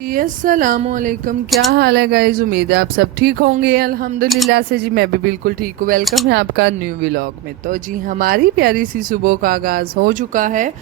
जी अस्सलामुअलैकुम। क्या हाल है गाइज? उम्मीद है आप सब ठीक होंगे। अल्हम्दुलिल्लाह से जी मैं भी बिल्कुल ठीक हूँ। वेलकम है आपका न्यू व्लॉग में। तो जी हमारी प्यारी सी सुबह का आगाज़ हो चुका है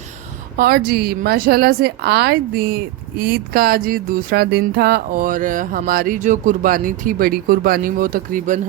और जी माशाल्लाह से आज ईद का आज ही दूसरा दिन था और हमारी जो कुर्बानी थी, बड़ी कुर्बानी, वो तकरीबन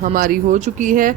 हमारी हो चुकी है।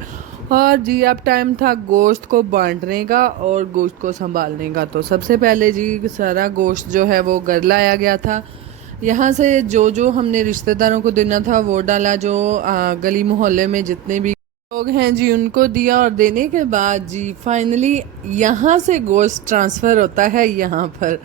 और जी अब टाइम था गोश्त को बांटने का और गोश्त को संभालने का। तो सबसे पहले जी सारा गोश्त जो है वो घर लाया गया था। यहाँ से जो जो हमने रिश्तेदारों को देना था वो डाला, जो गली मोहल्ले में जितने भी लोग हैं जी उनको दिया। और देने के बाद जी फाइनली यहाँ से गोश्त ट्रांसफ़र होता है यहाँ पर,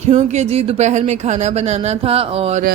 क्योंकि जी दोपहर में खाना बनाना था और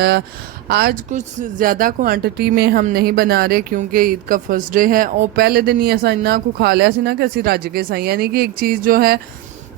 आज कुछ ज़्यादा क्वांटिटी में हम नहीं बना रहे क्योंकि ईद का फर्स्ट डे है। और पहले दिन ही ऐसा इन्ना को खा लिया सी ना कि असी रज के सही, यानी कि एक चीज़ जो है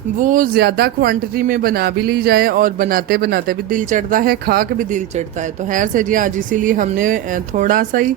वो ज़्यादा क्वांटिटी में बना भी ली जाए और बनाते बनाते भी दिल चढ़ता है, खा के भी दिल चढ़ता है। तो खैर से जी आज इसीलिए हमने थोड़ा सा ही,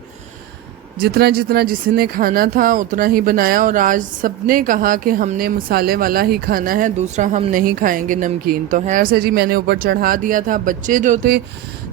जितना जितना जिसने खाना था उतना ही बनाया। और आज सबने कहा कि हमने मसाले वाला ही खाना है, दूसरा हम नहीं खाएंगे नमकीन। तो खैर से जी मैंने ऊपर चढ़ा दिया था। बच्चे जो थे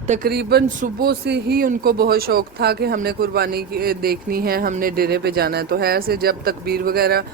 तकरीबन सुबह से ही उनको बहुत शौक था कि हमने कुर्बानी देखनी है, हमने डेरे पे जाना है। तो खैर से जब तकबीर वगैरह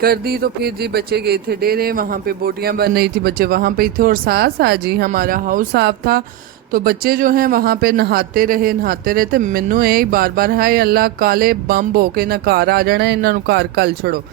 कर दी तो फिर जी बच्चे गए थे डेरे, वहाँ पे बोटियाँ बन रही थी, बच्चे वहाँ पे थे। और साथ साथ जी हमारा हाउस साफ था, तो बच्चे जो हैं वहाँ पे नहाते रहे थे। मैनू ये बार बार हाय अल्लाह काले बंब हो के ना घर आ जाना, इन्हों घर कल छोड़ो।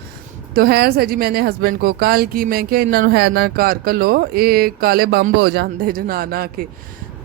तो खैर से जी मैंने हस्बैंड को कॉल की, मैं क्या इन्हों है ना घर कलो, ये काले बंब हो जाते जना ना के।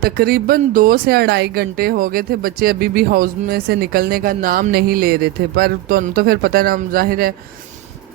तकरीबन 2 से 2.5 घंटे हो गए थे, बच्चे अभी भी हाउस में से निकलने का नाम नहीं ले रहे थे। पर तो फिर पता ना, जाहिर है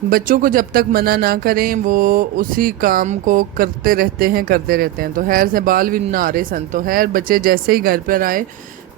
बच्चों को जब तक मना ना करें वो उसी काम को करते रहते हैं। तो खैर से बाल भी नहा रहे सन। तो खैर बच्चे जैसे ही घर पर आए,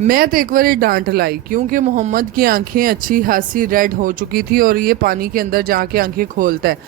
मैं तो एक बार डांट लाई क्योंकि मोहम्मद की आंखें अच्छी खासी रेड हो चुकी थी और ये पानी के अंदर जाके आंखें खोलता है,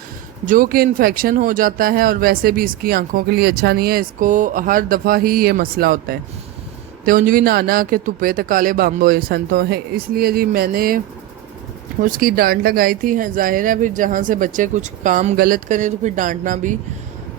जो कि इन्फेक्शन हो जाता है और वैसे भी इसकी आंखों के लिए अच्छा नहीं है। इसको हर दफ़ा ही ये मसला होता है। तो उंज भी नहाना के धुप्पे तो काले बंब होए सन। तो है इसलिए जी मैंने उसकी डांट लगाई थी। है जाहिर है फिर जहाँ से बच्चे कुछ काम गलत करें तो फिर डांटना भी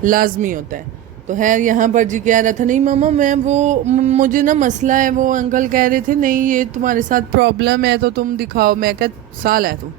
लाजमी होता है। तो खैर यहाँ पर जी कह रहा था, नहीं मामा मैं वो मुझे ना मसला है, वो अंकल कह रहे थे नहीं ये तुम्हारे साथ प्रॉब्लम है तो तुम दिखाओ। मैं क्या साल है तू,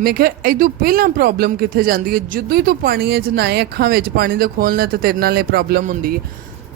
मैं क्या इदू पहला प्रॉब्लम कितने जाती है, ਜਦੋਂ ही तू पानी च नहाए अखा विच पानी दे खोलना तो तेरे नाल प्रॉब्लम होंगी है।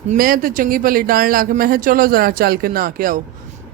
मैं तो चंगी भली डांट ला के मैं चलो ज़रा चल के नहा के आओ।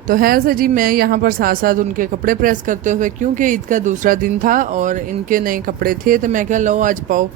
तो खैर से जी मैं यहाँ पर साथ साथ उनके कपड़े प्रेस करते हुए, क्योंकि ईद का दूसरा दिन था और इनके नए कपड़े थे, तो मैं क्या लो आज पाओ।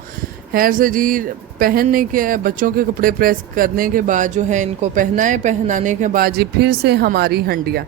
खैर से जी पहनने के बच्चों के कपड़े प्रेस करने के बाद जो है इनको पहनाने के बाद जी फिर से हमारी हंडिया।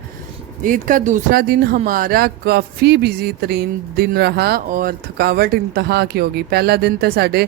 ईद का दूसरा दिन हमारा काफ़ी बिजी तरीन दिन रहा और थकावट इंतहा की होगी। पहला दिन तो साढ़े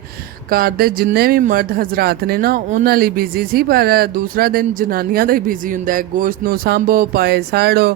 घर के जिन्ने भी मर्द हजरात ने ना उन्होंने लिए बिजी सी, पर दूसरा दिन जनानियां का ही बिजी होंगे है। गोश्त नू सांभो, पाए साड़ो,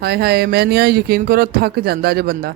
हाय हाय मैं नहीं यकीन करो थक जाता जो बंदा।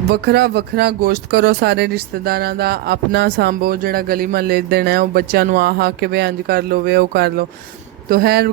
ਵੱਖਰਾ ਵੱਖਰਾ ਗੋਸ਼ਤ ਕਰੋ ਸਾਰੇ ਰਿਸ਼ਤੇਦਾਰਾਂ ਦਾ, अपना सांभो, ਜਿਹੜਾ गली महल्ले देना है वो बच्चों ਨੂੰ आह के वे इंज कर लो वे वो कर लो। तो खैर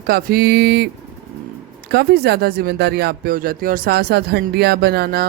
काफ़ी ज़्यादा जिम्मेदारी आप पे हो जाती है। और साथ साथ हंडिया बनाना,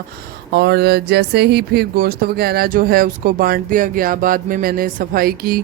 और जैसे ही फिर गोश्त वगैरह जो है उसको बांट दिया गया, बाद में मैंने सफाई की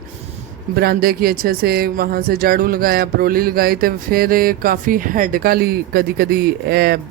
बरामदे की अच्छे से, वहाँ से झाड़ू लगाया, परोली लगाई, तो फिर काफ़ी हैड काली कदी कदी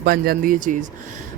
बन जाती है चीज़।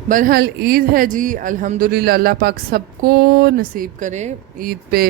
बहरहाल ईद है जी, अल्हम्दुलिल्लाह अल्लाह पाक सबको नसीब करे ईद पे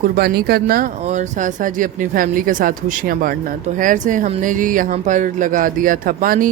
कुर्बानी करना और साथ साथ जी अपनी फैमिली के साथ खुशियाँ बांटना। तो खैर से हमने जी यहाँ पर लगा दिया था पानी,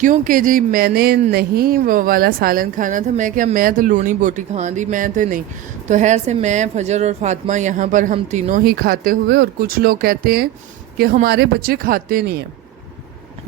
क्योंकि जी मैंने नहीं वो वाला सालन खाना था। मैं क्या मैं तो लूनी बोटी खा दी, मैं तो नहीं। तो खैर से मैं फजर और फातिमा यहाँ पर हम तीनों ही खाते हुए, और कुछ लोग कहते हैं कि हमारे बच्चे खाते नहीं हैं,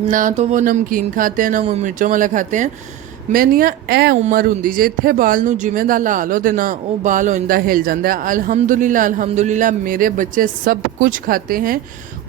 ना तो वो नमकीन खाते हैं ना वो मिर्चों वाला खाते हैं। मैनिया ए उम्र होंगी जे इत्थे बाल नू जिवें दा ला लो ते ना वो बाल हो जाता हिल जाता है। अल्हम्दुलिल्लाह अल्हम्दुलिल्लाह मेरे बच्चे सब कुछ खाते हैं।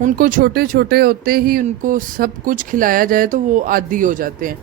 उनको छोटे छोटे होते ही उनको सब कुछ खिलाया जाए तो वो आदी हो जाते हैं,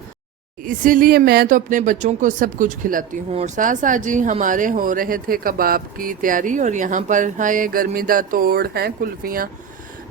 इसीलिए मैं तो अपने बच्चों को सब कुछ खिलाती हूँ। और साथ साथ जी हमारे हो रहे थे कबाब की तैयारी, और यहाँ पर है ये गर्मी दा तोड़ है कुल्फियाँ।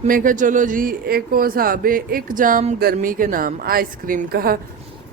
मैं कहा चलो जी एक वो हिसाब है, एक जाम गर्मी के नाम आइसक्रीम का।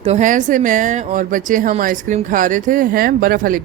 तो खैर से मैं और बच्चे हम आइसक्रीम खा रहे थे, हैं बर्फ़ वाली,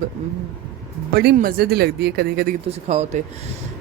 बड़ी मज़े दी लगती है कभी कभी तो सिखाओ तो।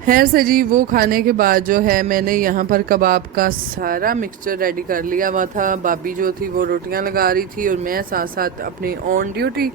खैर से जी वो खाने के बाद जो है मैंने यहाँ पर कबाब का सारा मिक्सचर रेडी कर लिया हुआ था। भाभी जो थी वो रोटियाँ लगा रही थी और मैं साथ साथ अपनी ऑन ड्यूटी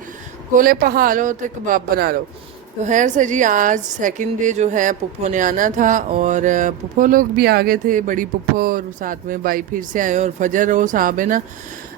कोले पहा लो तो कबाब बना लो। तो खैर से जी आज सेकंड डे जो है पुप्पो ने आना था और पुप्पो लोग भी आ गए थे, बड़ी पुप्पो और साथ में भाई फिर से आए। और फजर वो साहब है ना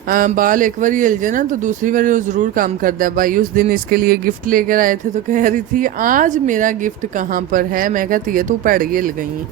बाल एक बार हिल जाए ना तो दूसरी बार वो ज़रूर काम करता है। भाई उस दिन इसके लिए गिफ्ट लेकर आए थे तो कह रही थी आज मेरा गिफ्ट कहाँ पर है। मैं कहती है तू पैड़ हिल गई।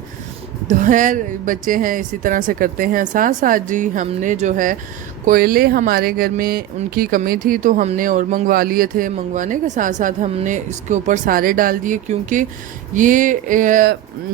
तो खैर बच्चे हैं इसी तरह से करते हैं। साथ साथ जी हमने जो है कोयले हमारे घर में उनकी कमी थी तो हमने और मंगवा लिए थे। मंगवाने के साथ साथ हमने इसके ऊपर सारे डाल दिए क्योंकि ये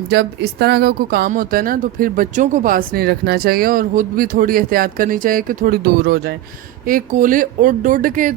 जब इस तरह का कोई काम होता है ना तो फिर बच्चों को पास नहीं रखना चाहिए और खुद भी थोड़ी एहतियात करनी चाहिए कि थोड़ी दूर हो जाएं। एक कोले उड उड के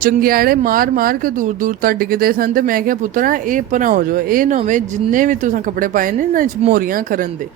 चंगियाड़े मार मार के दूर दूर तक डिगते सन। तो मैं क्या पुत्रा ये परा हो जाओ, ये ना होवे जिन्ने भी तुसा कपड़े पाए ने ना मोरियां करन दे।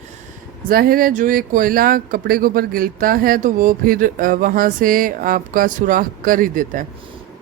जाहिर है जो ये कोयला कपड़े के ऊपर गिरता है तो वो फिर वहाँ से आपका सुराख कर ही देता है।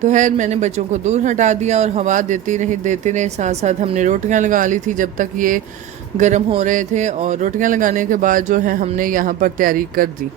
तो खैर मैंने बच्चों को दूर हटा दिया और हवा देती रही। साथ साथ हमने रोटियां लगा ली थी जब तक ये गर्म हो रहे थे। और रोटियां लगाने के बाद जो है हमने यहाँ पर तैयारी कर दी।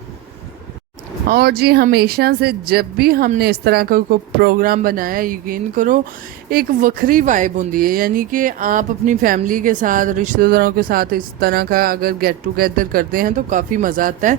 और जी हमेशा से जब भी हमने इस तरह का कोई प्रोग्राम बनाया यकीन करो एक वक्री वाइब होती है। यानी कि आप अपनी फैमिली के साथ रिश्तेदारों के साथ इस तरह का अगर गेट टुगेदर करते हैं तो काफ़ी मज़ा आता है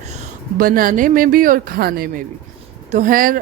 बनाने में भी और खाने में भी। तो खैर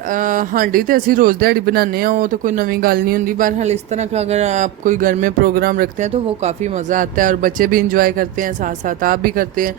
हांडी तो असी रोज़ दिहाड़ी बनाने हैं, वो तो कोई नवी गल नहीं होंगी। बहरहाल इस तरह का अगर आप कोई घर में प्रोग्राम रखते हैं तो वो काफ़ी मज़ा आता है और बच्चे भी इंजॉय करते हैं, साथ साथ आप भी करते हैं।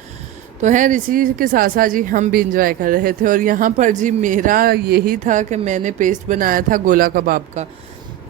तो खैर इसी के साथ साथ जी हम भी इंजॉय कर रहे थे। और यहाँ पर जी मेरा यही था कि मैंने पेस्ट बनाया था गोला कबाब का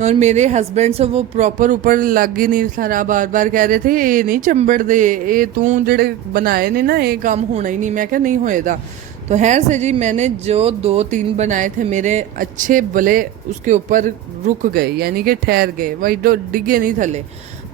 और मेरे हस्बैंड से वो प्रॉपर ऊपर लग ही नहीं सारा, बार बार कह रहे थे ये नहीं चंबड़ दे, ये तू जेड़े बनाए ने ना ये काम होना ही नहीं। मैं क्या नहीं होएगा। तो खैर से जी मैंने जो 2-3 बनाए थे मेरे अच्छे भले उसके ऊपर रुक गए, यानी कि ठहर गए, वही डिगे नहीं थले।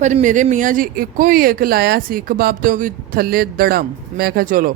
पर मेरे मियाँ जी एको ही एक लाया सी कबाब तो भी थले दड़म। मैं कहा चलो।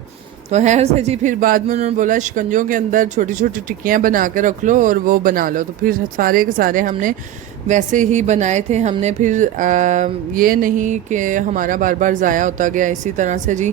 तो खैर से जी फिर बाद में उन्होंने बोला शिकंजों के अंदर छोटी छोटी टिक्कियाँ बना के रख लो और वो बना लो। तो फिर सारे के सारे हमने वैसे ही बनाए थे। हमने फिर ये नहीं कि हमारा बार बार ज़ाया होता गया। इसी तरह से जी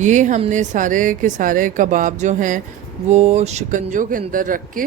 ये हमने सारे के सारे कबाब जो हैं वो शिकंजों के अंदर रख के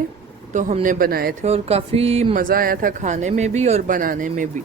तो हमने बनाए थे और काफ़ी मज़ा आया था खाने में भी और बनाने में भी।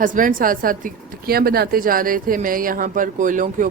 हस्बैंड साथ साथ टिक्कियाँ बनाते जा रहे थे, मैं यहाँ पर कोयलों के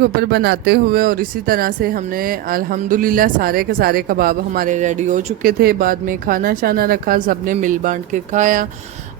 ऊपर बनाते हुए। और इसी तरह से हमने अल्हम्दुलिल्लाह सारे के सारे कबाब हमारे रेडी हो चुके थे। बाद में खाना शाना रखा, सबने मिल बांट के खाया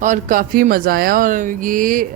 और काफ़ी मज़ा आया। और ये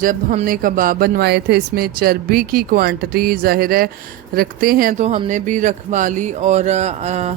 जब हमने कबाब बनवाए थे इसमें चर्बी की क्वांटिटी ज़ाहिर है रखते हैं तो हमने भी रखवा ली। और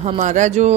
हमारा जो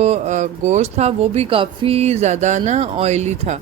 गोश्त था वो भी काफ़ी ज़्यादा ना ऑयली था।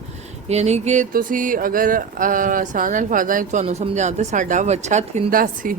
यानी कि तुसी अगर आसान अल्फाजा तुहानू समझाते साडा वच्छा थिंदा सी,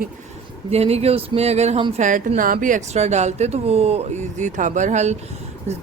यानी कि उसमें अगर हम फैट ना भी एक्स्ट्रा डालते तो वो इजी था। बहरहाल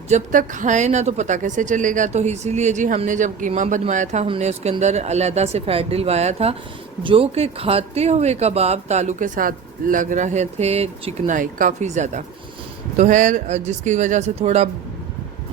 जब तक खाएं ना तो पता कैसे चलेगा। तो इसीलिए जी हमने जब कीमा बनवाया था हमने उसके अंदर अलहदा से फ़ैट डलवाया था जो कि खाते हुए कबाब तालू के साथ लग रहे थे, चिकनाई काफ़ी ज़्यादा। तो खैर जिसकी वजह से थोड़ा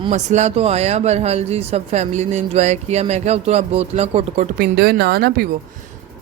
मसला तो आया। बहरहाल जी सब फैमिली ने इंजॉय किया। मैं क्या उतरा बोतल घुट घुट पींदे हुए ना पीवो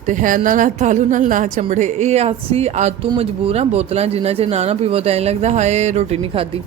तो है ना तालू ना चंबड़े। ये आसी आतू मजबूर हाँ बोतल जिन्ना च ना पीवो तो ऐं लगता हाय रोटी नहीं खाधी,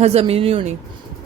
हजम ही नहीं होनी।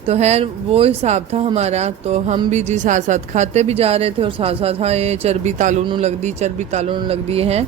तो खैर वो हिसाब था हमारा। तो हम भी जी साथ साथ खाते भी जा रहे थे और साथ साथ हाँ ये चर्बी तालू नू लगती, चर्बी तालू नू लगती है,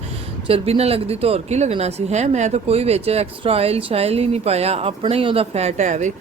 चर्बी ना लगती तो और की लगना सी है। मैं तो कोई विच एक्स्ट्रा ऑयल शायल ही नहीं पाया, अपना ही वह फैट है वे।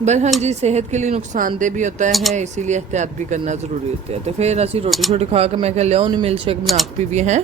बहरहाल जी सेहत के लिए नुकसानदेह भी होता है, इसीलिए एहतियात भी करना ज़रूरी होता है। तो फिर असी रोटी शोटी खा के मैं लिया नहीं मिल्क शेक बना के पीवी हैं,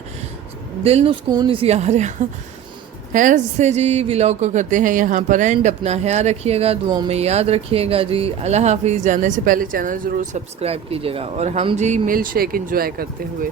दिल ਨੂੰ सुकून नहीं सी आ रहा। खैर से जी व्लॉग को करते हैं यहाँ पर एंड। अपना ख्याल रखिएगा, दुआओं में याद रखिएगा जी। अल्लाह हाफिज़। जाने से पहले चैनल ज़रूर सब्सक्राइब कीजिएगा और हम जी मिल्क शेक इंजॉय करते हुए